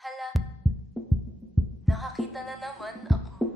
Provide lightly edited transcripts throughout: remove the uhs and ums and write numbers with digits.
Hala, nakakita na naman ako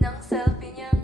ng selfie niyang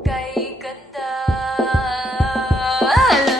kay ganda. Hala,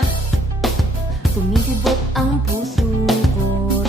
Tumitibok ang puso ko,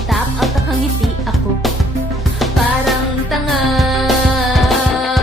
tap out nakangiti ako, parang tanga.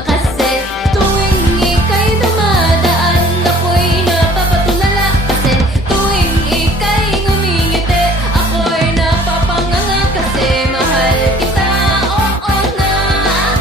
Kasi tuwing ika'y dumadaan, ako'y napapatulala. Kasi tuwing ika'y ngumingiti, ako'y napapanganga. Kasi mahal kita, oo na,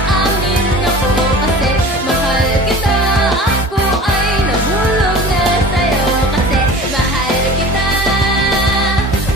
aamin ako. Kasi mahal kita, ako ay nahulog na sa'yo. Kasi mahal kita,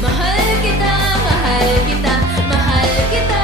mahal kita, mahal kita, mahal kita.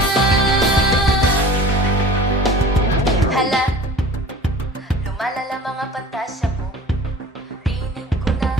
hala, lumalala mga pantasya ko. Rinig ko na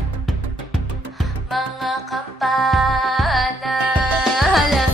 mga kampana. Hala,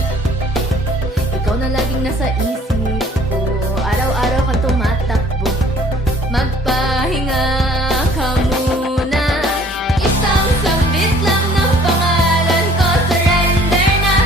Ikaw na laging nasa isip ko, araw-araw ka tumatakbo. Magpahinga ka muna, isang sambit lang ng pangalan ko, surrender na.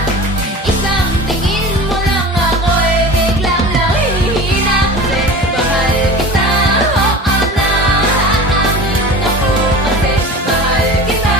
Isang tingin mo lang ako'y biglang lang hihina. Kasi mahal kita, oo na, aamin ako. Kasi mahal kita,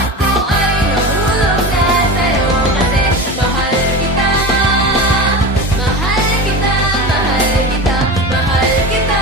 ako ay nahulog na sa'yo. Kasi mahal kita, mahal kita, mahal kita, mahal kita.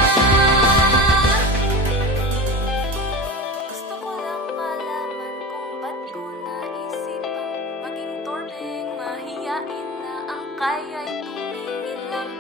gusto ko lang malaman kung ba't ko naisipang maging tordeng mahiyain na ang kaya'y tumingin lang.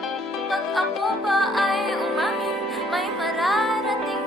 Pag ako ba ay umamin, may mararating